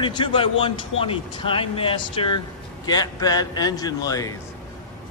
32 by 120 TIMEMASTer gap bed engine lathe.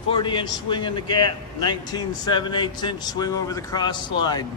40-inch swing in the gap, 19 7/8" swing over the cross slide.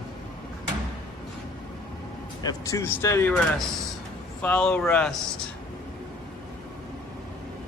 Have 2 steady rests, follow rest,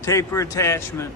taper attachment.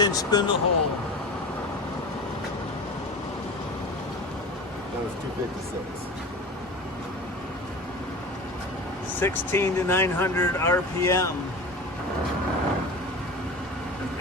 Inch spindle hole. That was 256. 16 to 900 RPM.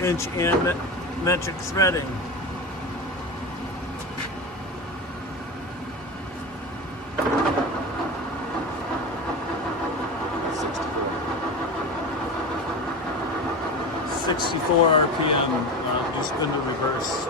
Inch and metric threading. .64 RPM, just spindle reverse.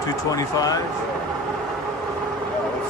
$225.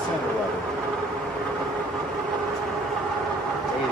Center level. 80.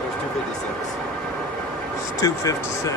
There's 256. It's 256.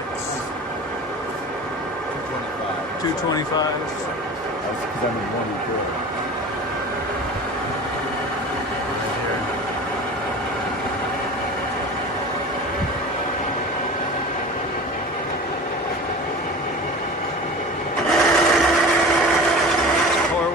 225. 225. That's because I'm in one repair.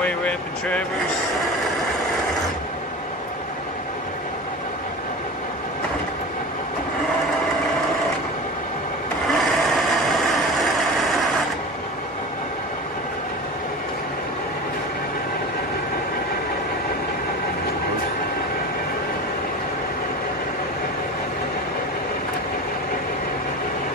Ramp and traverse.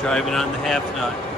Driving on the half nut.